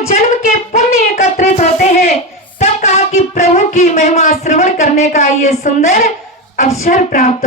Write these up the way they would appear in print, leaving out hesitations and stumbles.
जब जन्म के पुण्य एकत्रित होते हैं तब कहा कि प्रभु की महिमा श्रवण करने का ये सुंदर अवसर प्राप्त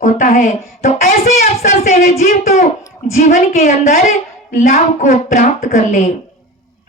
होता है। तो ऐसे अवसर से है जीव तो जीवन के अंदर लाभ को प्राप्त कर ले,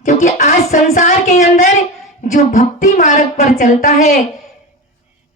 क्योंकि आज संसार के अंदर जो भक्ति मार्ग पर चलता है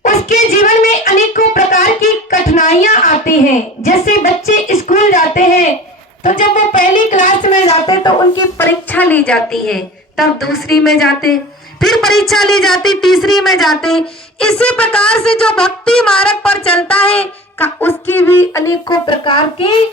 उसके जीवन में अनेकों प्रकार की कठिनाइयां आती हैं। जैसे बच्चे स्कूल जाते हैं तो जब वो पहली क्लास में जाते तो उनकी परीक्षा ली जाती है, तब दूसरी में जाते, फिर परीक्षा ली जाती, तीसरी में जाते। इसी प्रकार से जो भक्ति मार्ग पर चलता है का उसकी भी अनेकों प्रकार की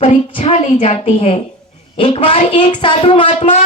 परीक्षा ली जाती है। एक बार एक साधु महात्मा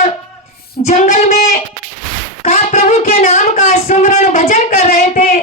जंगल में का प्रभु के नाम का सुमरण भजन कर रहे थे।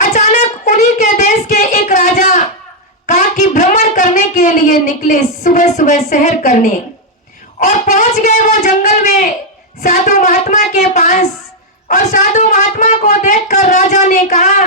अचानक उन्हीं के देश के एक राजा का कि भ्रमण करने के लिए निकले, सुबह सुबह शहर करने, और पहुंच गए वो जंगल में साधु महात्मा के पास। और साधु महात्मा को देखकर राजा ने कहा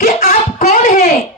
कि आप कौन हैं?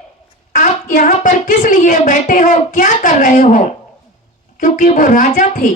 आप यहाँ पर किस लिए बैठे हो, क्या कर रहे हो? क्योंकि वो राजा थे।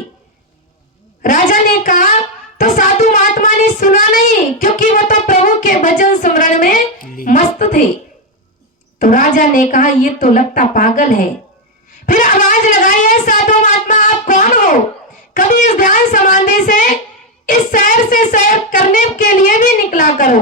राजा ने कहा तो साधु महात्मा ने सुना नहीं, क्योंकि वो तो प्रभु के भजन स्मरण में मस्त थे। तो राजा ने कहा ये तो लगता पागल है। फिर आवाज लगाई है, साधु महात्मा आप कौन हो? कभी इस ध्यान समाधि से इस शहर से सैर करने के लिए भी निकला करो।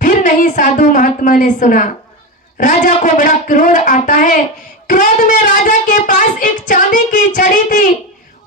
फिर नहीं साधु महात्मा ने सुना। राजा को बड़ा क्रोध आता है। क्रोध में राजा के पास एक चांदी की छड़ी थी।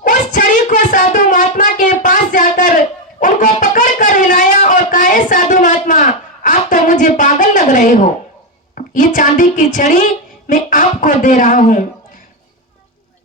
उस छड़ी को साधु महात्मा के पास जाकर उनको पकड़ कर हिलाया और कहा साधु महात्मा आप तो मुझे पागल लग रहे हो, ये चांदी की छड़ी मैं आपको दे रहा हूं।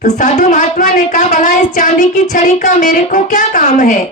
तो साधु महात्मा ने कहा भला इस चांदी की छड़ी का मेरे को क्या काम है?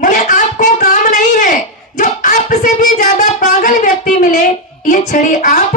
बोले आपको काम नहीं है, जो आपसे भी ज्यादा पागल व्यक्ति मिले ये छड़ी आप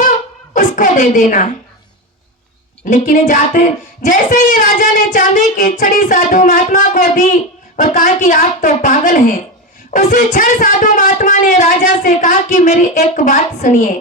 उसको दे देना। लेकिन जाते जैसे ही राजा ने चांदी की छड़ी साधु महात्मा को दी और कहा कि आप तो पागल हैं, उसी क्षण साधु महात्मा ने राजा से कहा कि मेरी एक बात सुनिए,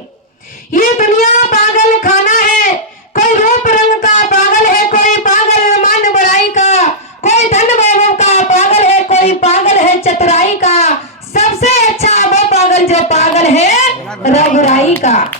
ये दुनिया पागल खाना है। कोई रूप रंग का पागल है, कोई पागल मान बड़ाई का, कोई धन वैभव का पागल है, कोई पागल है चतुराई का। सबसे अच्छा वो पागल जो पागल है रघुराई का।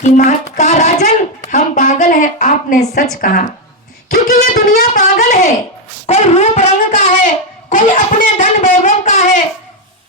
कि मां का राजन हम पागल हैं, आपने सच कहा, क्योंकि ये दुनिया पागल है। कोई रूप रंग का है, कोई अपने धन वैभव का है,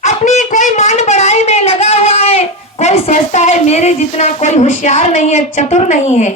अपनी कोई मान बड़ाई में लगा हुआ है, कोई सोचता है मेरे जितना कोई होशियार नहीं है, चतुर नहीं है।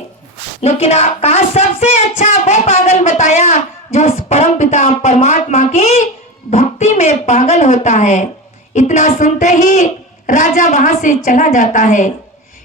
लेकिन आप कहा सबसे अच्छा वो पागल बताया जो उस परम पिता परमात्मा की भक्ति में पागल होता है। इतना सुनते ही राजा वहां से चला जाता है।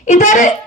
इधर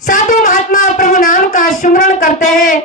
साधु महात्मा प्रभु नाम का सुमरण करते हैं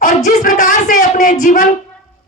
और जिस प्रकार से अपने जीवन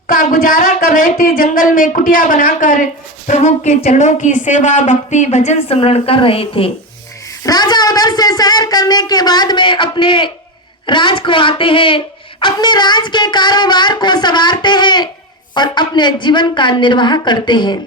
का गुजारा कर रहे थे, जंगल में कुटिया बनाकर प्रभु के चरणों की सेवा भक्ति भजन स्मरण कर रहे थे। राजा उधर से सैर करने के बाद में अपने राज को आते हैं, अपने राज के कारोबार को संवारते हैं और अपने जीवन का निर्वाह करते हैं।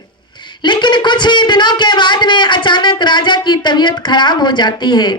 लेकिन कुछ ही दिनों के बाद में अचानक राजा की तबीयत खराब हो जाती है।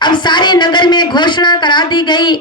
अब सारे नगर में घोषणा करा दी गई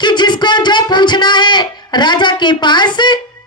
कि जिसको जो पूछना है राजा के पास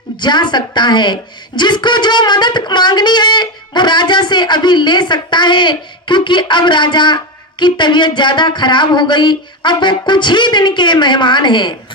जा सकता है, जिसको जो मदद मांगनी है वो राजा से अभी ले सकता है, क्योंकि अब राजा की तबीयत ज्यादा खराब हो गई, अब वो कुछ ही दिन के मेहमान हैं।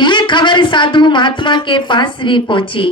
ये खबर साधु महात्मा के पास भी पहुंची।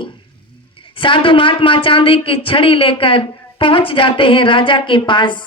साधु महात्मा चांदी की छड़ी लेकर पहुंच जाते हैं राजा के पास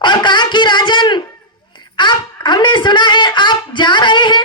और कहा कि राजन आप, हमने सुना है आप जा रहे हैं।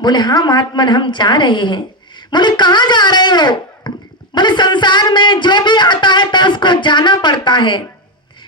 बोले हाँ महात्मन हम जा रहे हैं। बोले कहाँ जा रहे हो? बोले संसार में जो भी आता है तो उसको जाना पड़ता है।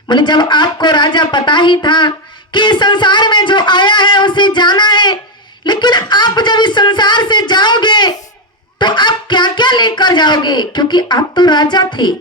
बोले जब आपको राजा पता ही था कि संसार में जो आया है उसे जाना है, लेकिन आप जब इस संसार से जाओगे तो आप क्या क्या लेकर जाओगे? क्योंकि आप तो राजा थे,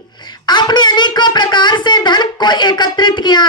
आपने अनेकों प्रकार से धन को एकत्रित किया,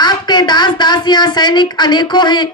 आपके दास दासियां सैनिक अनेकों हैं,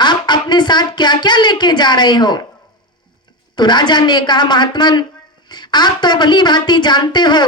आप अपने साथ क्या क्या लेके जा रहे हो? तो राजा ने कहा महात्मन आप तो भली भांति जानते हो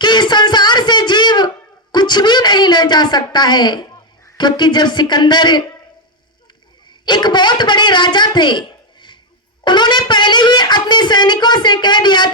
कि इस संसार से जीव कुछ भी नहीं ले जा सकता है, क्योंकि जब सिकंदर एक बहुत बड़े राजा थे, उन्होंने पहले ही अपने सैनिकों से कह दिया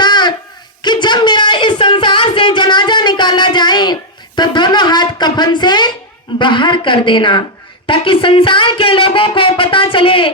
कर देना, ताकि संसार के लोगों को पता चले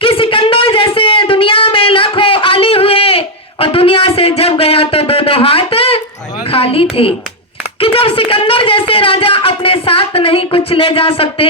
कि सिकंदर जैसे दुनिया में लाखों आली हुए और दुनिया से जब गया तो दोनों हाथ खाली थे। कि जब सिकंदर जैसे राजा अपने साथ नहीं कुछ ले जा सकते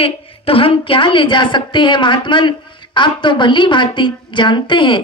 तो हम क्या ले जा सकते हैं महात्मन, आप तो भली भांति जानते हैं।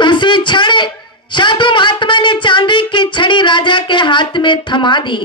उसी क्षण साधु महात्मा ने चांदी की छड़ी राजा के हाथ में थमा दी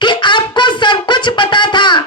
कि आपको सब कुछ पता था,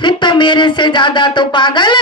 फिर तो मेरे से ज्यादा तो पागल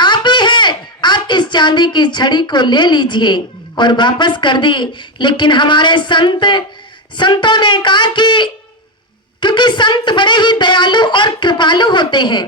आप ही हैं। आप इस चांदी की छड़ी को ले लीजिए और वापस कर दी। लेकिन हमारे संतों ने कहा कि क्योंकि संत बड़े ही दयालु और कृपालु होते हैं,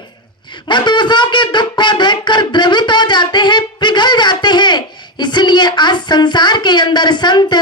वो दूसरों के दुख को देखकर द्रवित हो जाते हैं, पिघल जाते हैं, इसलिए आज संसार के अंदर संत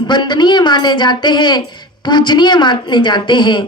वंदनीय माने जाते हैं, पूजनीय माने जाते हैं।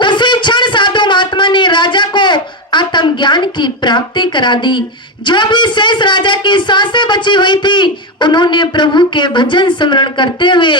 उसी क्षण साधु महात्मा ने राजा को आत्मज्ञान की प्राप्ति करा दी। जो भी शेष राजा की सांसें बची हुई थी, उन्होंने प्रभु के भजन स्मरण करते हुए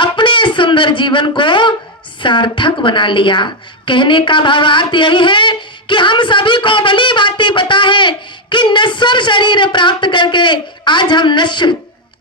अपने सुंदर जीवन को सार्थक बना लिया। कहने का भावार्थ यही है कि हम सभी को भली भांति पता है कि नश्वर शरीर प्राप्त करके आज हम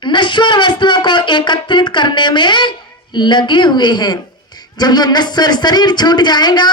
नश्वर वस्तुओं को एकत्रित करने में लगे हुए हैं। जब ये नश्वर शरीर छूट जाएगा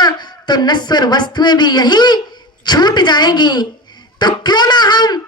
तो नश्वर वस्तुएं भी यही छूट जाएंगी। तो क्यों ना हम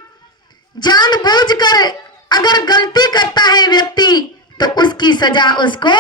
जानबूझकर अगर गलती करता है व्यक्ति तो उसकी सजा उसको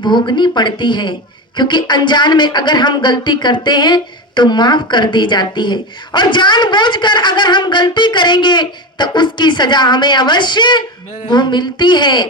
भोगनी पड़ती है, क्योंकि अनजान में अगर हम गलती करते हैं तो माफ कर दी जाती है, और जानबूझकर अगर हम गलती करेंगे तो उसकी सजा हमें अवश्य वो मिलती है।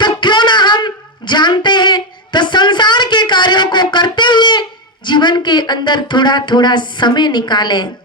तो क्यों ना हम जानते हैं तो संसार के कार्यों को करते हुए जीवन के अंदर थोड़ा थोड़ा समय निकालें।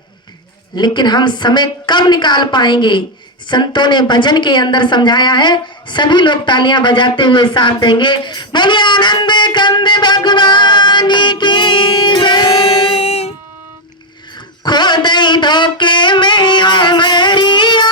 लेकिन हम समय कब निकाल पाएंगे? संतों ने भजन के अंदर समझाया है। सभी लोग तालियां बजाते हुए साथ देंगे। बोलिए आनंद कंद भगवान की जय। खोदई धोखे में ओ मरिया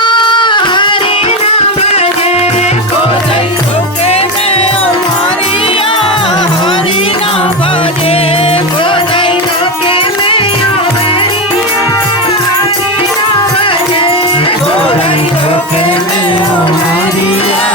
हरि नाम भजे, खोदई धोखे में ओ मरिया हरि नाम भजे, खोदई धोखे में ओ मरिया हरि नाम भजे, खोदई धोखे में ओ मरिया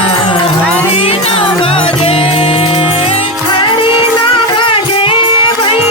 हरि नाम भजे, हरि नाम भजे भैया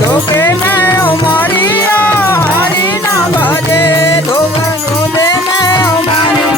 धोखे में उमरिया हरि ना भजे धोखे में उमरिया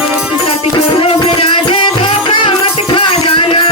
सतगुरु विराजे धोखा मत खा जाना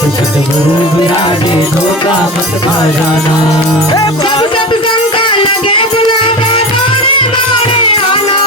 सतगुरु विराजे धोखा मत खा जाना जब सत्संग का लगे बुलावा दौड़े दौड़े आना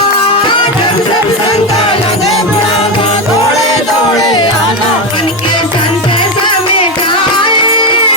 जब सत्संग का लगे बुलावा दौड़े दौड़े आना मन के संदेश में जाए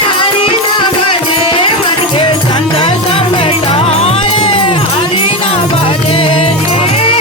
हरि ना भजे मन के संदेश में जाए हरि ना भजे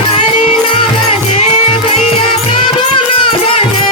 हरि ना भजे भैया प्रभु ना भजे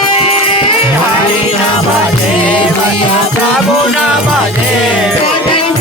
हरि ना भजे भैया प्रभु ना भजे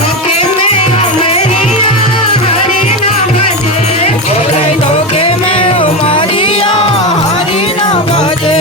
धोखे में उमरिया हरि ना भजे धोखे में उमरिया हरि ना भजे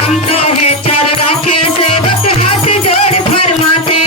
हम तो है चरवा के सेवक हाथ जोड़ फरमाते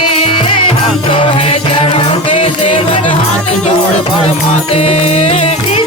हम तो है चरणों के सेवक हाथ जोड़ फरमाते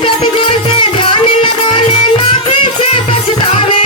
सतगुरु से ध्यान लगा लेना पीछे पछतावे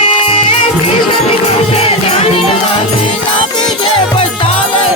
सतगुरु से ध्यान लगा ना पीछे पछतावे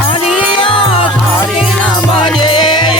हरिया हरि ना भजे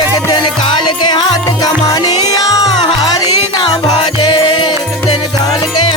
एक दिन काल के हाथ कमानिया हरि ना भजे एक दिन काल के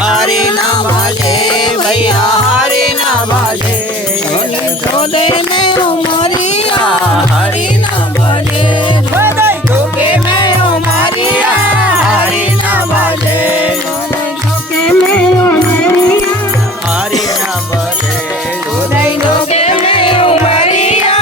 हरि ना भजे भैया हरि ना भजे धोखे में उमरिया हरि ना भजे धोखे में उमरिया हरि ना भजे धोखे में उमरिया हरि ना भजे धोखे में उमरिया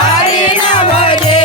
हरि ना भजे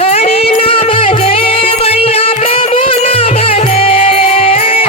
हरि ना भजे भैया प्रभु ना भजे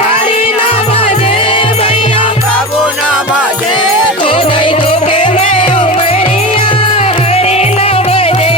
हरि ना भजे भैया प्रभु ना भजे धोखे में उमरिया हरि ना भजे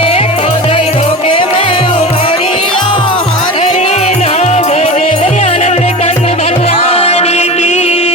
धोखे में उमरिया हरि ना भजे आनंद कंद भगवान की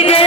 जय।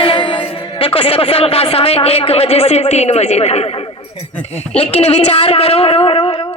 देखो सत्संग का समय 1 बजे से 3 बजे था, लेकिन विचार करो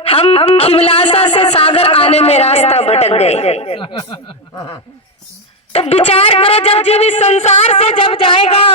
हम खिवलासा से सागर आने में रास्ता भटक गए। तो विचार करो जब जीव इस संसार से जब जाएगा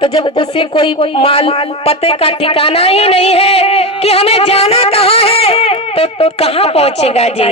तो जब उसे कोई माल पते का ठिकाना ही नहीं है कि हमें जाना कहाँ है तो कहाँ पहुँचेगा जी।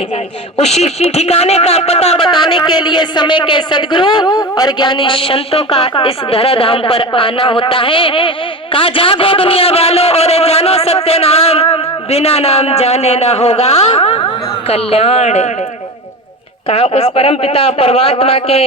उसी ठिकाने का पता बताने के लिए समय के सदगुरु और ज्ञानी संतों का इस धराधाम पर आना होता है। कहा जागो दुनिया वालों और जानो सत्य नाम, बिना नाम जाने ना होगा कल्याण। कहा उस परम पिता परमात्मा के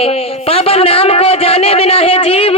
पावन नाम को जाने बिना है जीव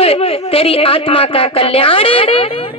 तेरी आत्मा का कल्याण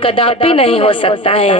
कदापि नहीं हो सकता है।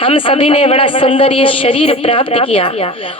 हम सभी ने बड़ा सुंदर ये शरीर प्राप्त किया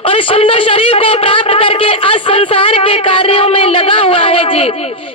और सुंदर शरीर को प्राप्त करके आज संसार के कार्यों में लगा हुआ है जी।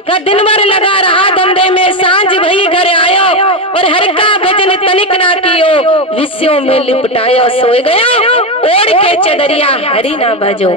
का दिन भर लगा रहा धंधे में, सांझ भई घर आयो और हर का भजन तनिक ना कियो, विषयों में लिपटायो सोए गया ओढ़ के चदरिया हरि ना भजो।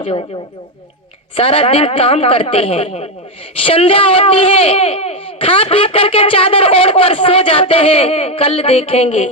सारा दिन काम करते हैं, संध्या होती है, खा पी करके चादर ओढ़कर सो जाते हैं, कल देखेंगे।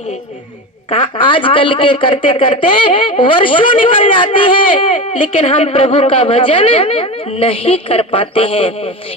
कहा आज कल के करते करते वर्षों निकल जाती है, लेकिन हम प्रभु का भजन नहीं कर पाते हैं।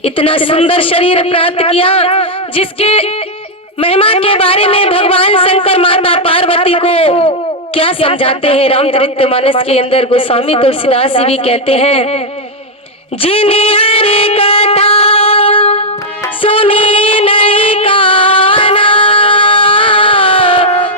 इतना सुंदर शरीर प्राप्त किया जिसके महिमा के बारे में भगवान शंकर माता पार्वती को क्या समझाते हैं। रामचरितमानस के अंदर गोस्वामी तुलसीदास जी भी कहते हैं, जिन्हें हरि कथा सुनी नहीं काना,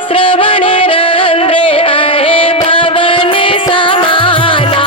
श्रवण रंध्र अहे भवन समाना।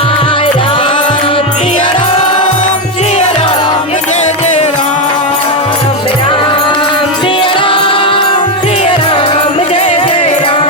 राम सिया राम सिया राम जय जय राम राम सिया राम जय जय राम।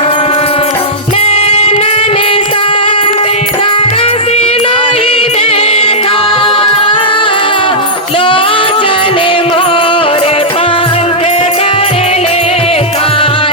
नैनन शांत दरस नहीं देखा, लोचन मोर पंख कर लेखा।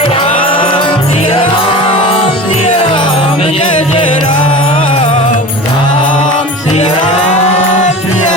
राम सिया राम जय जय राम राम सिया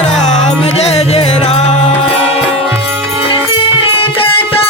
राम जय जय राम कथा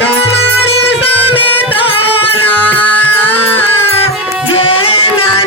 तुम्हारी समिताना, जय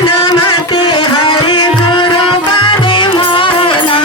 नमते हरि गुरु पद मोला।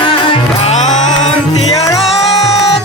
राम सिया राम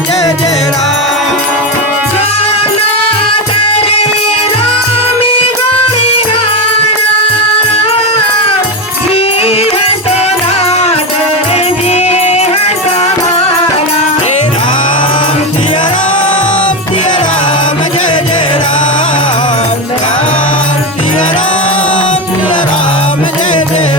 जय जय राम।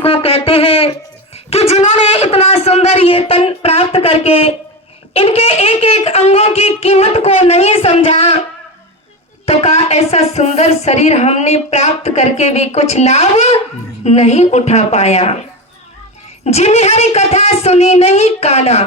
को कहते हैं कि जिन्होंने इतना सुंदर ये तन प्राप्त करके इनके एक एक अंगों की कीमत को नहीं समझा, तो का ऐसा सुंदर शरीर हमने प्राप्त करके भी कुछ लाभ नहीं उठा पाया। जिन्हें हरि कथा सुनी नहीं काना,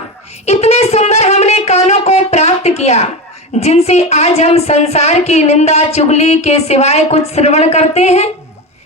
इतने सुंदर हमने कानों को प्राप्त किया जिनसे आज हम संसार की निंदा चुगली के सिवाय कुछ श्रवण करते हैं।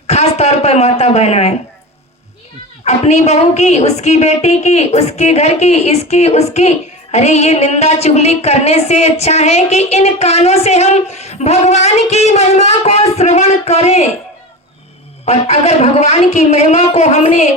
खास तौर पर माता बहनाएं अपनी बहू की, उसकी बेटी की, उसके घर की, इसकी उसकी, अरे ये निंदा चुगली करने से अच्छा है कि इन कानों से हम भगवान की महिमा को श्रवण करें। और अगर भगवान की महिमा को हमने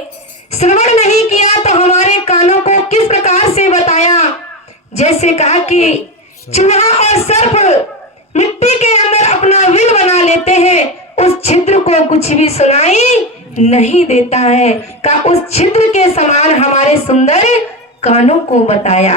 श्रवण नहीं किया तो हमारे कानों को किस प्रकार से बताया, जैसे कहा कि चूहा और सर्प मिट्टी के अंदर अपना विल बना लेते हैं, उस छिद्र को कुछ भी सुनाई नहीं देता है, का उस छिद्र के समान हमारे सुंदर कानों को बताया।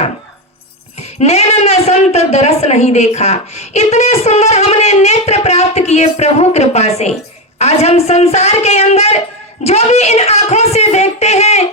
नैन न संत दरस नहीं देखा, इतने सुंदर हमने नेत्र प्राप्त किए प्रभु कृपा से। आज हम संसार के अंदर जो भी इन आंखों से देखते हैं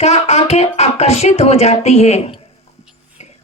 का आंखें आकर्षित हो जाती है,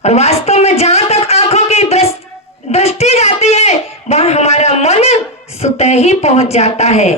और वास्तव में जहां तक आंखों की दृष्टि जाती है वहां हमारा मन सुतह ही पहुंच जाता है।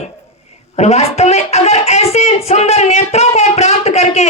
और वास्तव में अगर ऐसे सुंदर नेत्रों को प्राप्त करके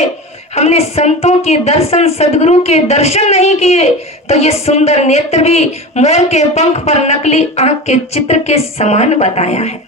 हमने संतों के दर्शन, सदगुरु के दर्शन नहीं किए तो ये सुंदर नेत्र भी मोर के पंख पर नकली आंख के चित्र के समान बताया है।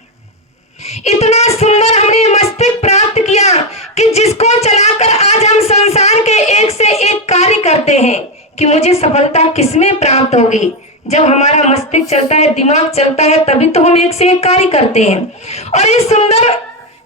इतना सुंदर हमने मस्तिष्क प्राप्त किया कि जिसको चलाकर आज हम संसार के एक से एक कार्य करते हैं कि मुझे सफलता किसमें प्राप्त होगी। जब हमारा मस्तिष्क चलता है, दिमाग चलता है, तभी तो हम एक से एक कार्य करते हैं। और इस सुंदर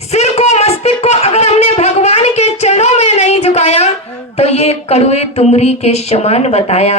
सिर को, मस्तिष्क को अगर हमने भगवान के चरणों में नहीं झुकाया तो ये कड़वे तुमरी के समान बताया।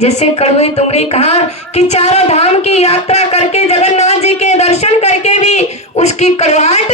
जैसे कड़वे तुमरी कहा कि चारों धाम की यात्रा करके, जगन्नाथ जी के दर्शन करके भी उसकी कड़वाहट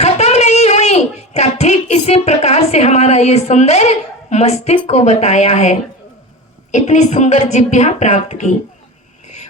खत्म नहीं हुई, क्या ठीक इसी प्रकार से हमारा ये सुंदर मस्तिष्क को बताया है। इतनी सुंदर जिह्वा प्राप्त की,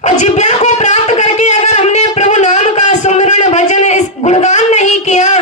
और जिह्वा को प्राप्त करके अगर हमने प्रभु नाम का सुमिरन, भजन, इस गुणगान नहीं किया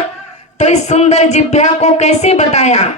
तो इस सुंदर जिह्वा को कैसे बताया।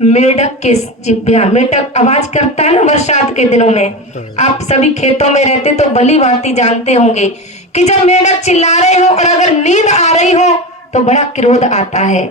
मेढक के जिह्वा, मेढक आवाज करता है ना बरसात के दिनों में, आप सभी खेतों में रहते तो भली भांति जानते होंगे कि जब मेढक चिल्ला रहे हो और अगर नींद आ रही हो तो बड़ा क्रोध आता है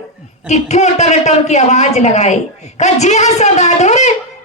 कि क्यों टर की आवाज लगाए। का जी हाँ सदाधुर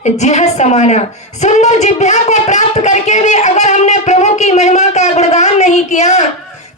जी हाँ समाना। सुंदर जिह्वा को प्राप्त करके भी अगर हमने प्रभु की महिमा का गुणगान नहीं किया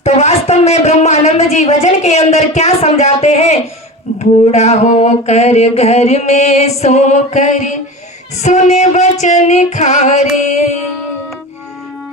तो वास्तव में ब्रह्मानंद जी भजन के अंदर क्या समझाते हैं। बूढ़ा होकर घर में सोकर सुने वचन खारे,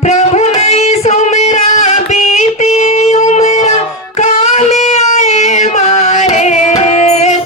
प्रभु नहीं सुमिरा बीती उम्र काल आए मारे,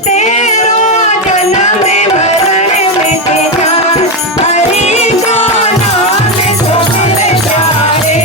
तेरो जन्म भरण मिट जाए हरि का नाम सुमिर प्यारे,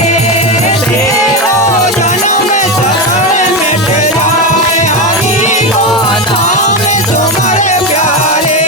तेरो जन्म शरण मिट जाए हरि को नाम सुमर प्यारे,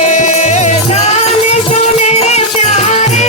नाम सुमिर प्यारे,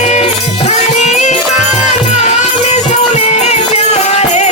हरि का नाम सुमिर प्यारे,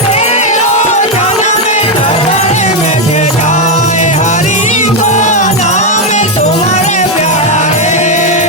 तेरो जन्म शरण मिट जाए हरि को नाम सुमर प्यारे।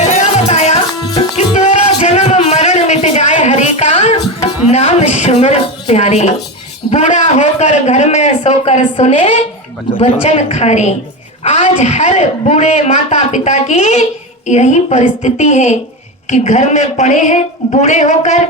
क्या बताया कि तेरा जन्म मरण मिट जाए हरि का नाम सुमिर प्यारे, बूढ़ा होकर घर में सोकर सुने वचन खारे। आज हर बूढ़े माता पिता की यही परिस्थिति है कि घर में पड़े हैं बूढ़े होकर,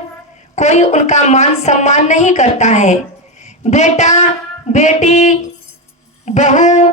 कोई उनका मान सम्मान नहीं करता है। बेटा बेटी बहू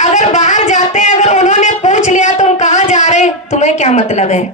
अगर बाहर जाते हैं, अगर उन्होंने पूछ लिया तुम कहाँ जा रहे, तुम्हें क्या मतलब है,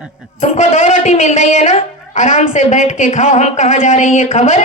तुमको 2 रोटी मिल रही है ना, आराम से बैठ के खाओ, हम कहाँ जा रहे हैं ये खबर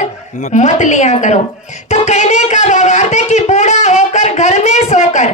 मत लिया करो। तो कहने का भावार्थ है कि बूढ़ा होकर घर में सोकर,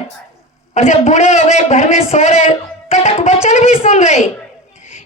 और जब बूढ़े हो गए घर में सो रहे, कटक वचन भी सुन रहे,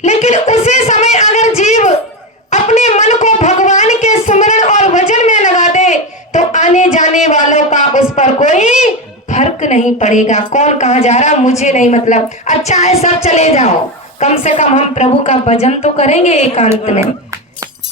लेकिन उसी समय अगर जीव अपने मन को भगवान के सुमरण और भजन में लगा दे तो आने जाने वालों का उस पर कोई फर्क नहीं पड़ेगा। कौन कहाँ जा रहा मुझे नहीं मतलब, अच्छा है सब चले जाओ, कम से कम हम प्रभु का भजन तो करेंगे एकांत में।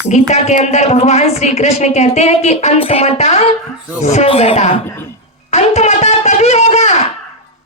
गीता के अंदर भगवान श्री कृष्ण कहते हैं कि अंतमता सोगता, अंतमता तभी होगा,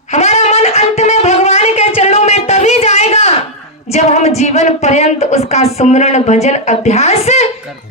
हमारा मन अंत में भगवान के चरणों में तभी जाएगा जब हम जीवन पर्यंत उसका सुमरण भजन अभ्यास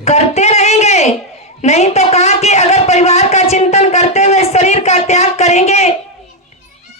करते रहेंगे। नहीं तो कहा कि अगर परिवार का चिंतन करते हुए शरीर का त्याग करेंगे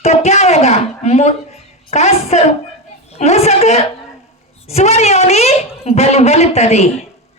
तो क्या होगा, मूसक सुअर योनि बल बल तरे।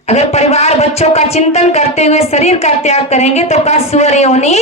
अगर परिवार बच्चों का चिंतन करते हुए शरीर का त्याग करेंगे तो का सुअर योनि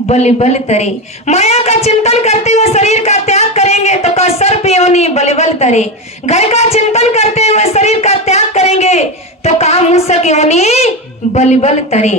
बल बल तरे। माया का चिंतन करते हुए शरीर का त्याग करेंगे तो का सर्प योनि बल बल तरे। घर का चिंतन करते हुए शरीर का त्याग करेंगे तो का मूसक योनि बल बल तरे।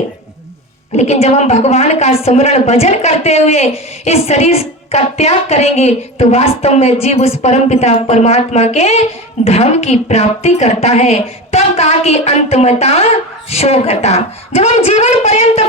लेकिन जब हम भगवान का सुमरण भजन करते हुए इस शरीर का त्याग करेंगे तो वास्तव में जीव उस परम पिता परमात्मा के धाम की प्राप्ति करता है। तब कहा कि अंतमता शोकता, जब हम जीवन पर्यंत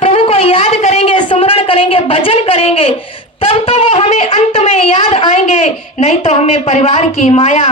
प्रभु को याद करेंगे, सुमरण करेंगे, भजन करेंगे, तब तो वो हमें अंत में याद आएंगे। नहीं तो हमें परिवार की माया,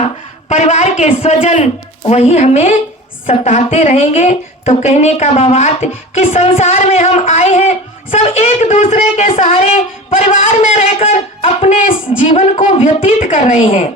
परिवार के स्वजन वही हमें सताते रहेंगे। तो कहने का भावार्थ कि संसार में हम आए हैं, सब एक दूसरे के सहारे परिवार में रहकर अपने जीवन को व्यतीत कर रहे हैं,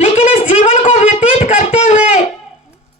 लेकिन इस जीवन को व्यतीत करते हुए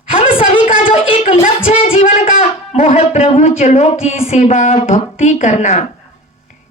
हम सभी का जो एक लक्ष्य है जीवन का, वो है प्रभु चलो की सेवा भक्ति करना।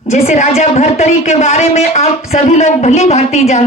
जैसे राजा भर्तरी के बारे में आप सभी लोग भली भांति जानते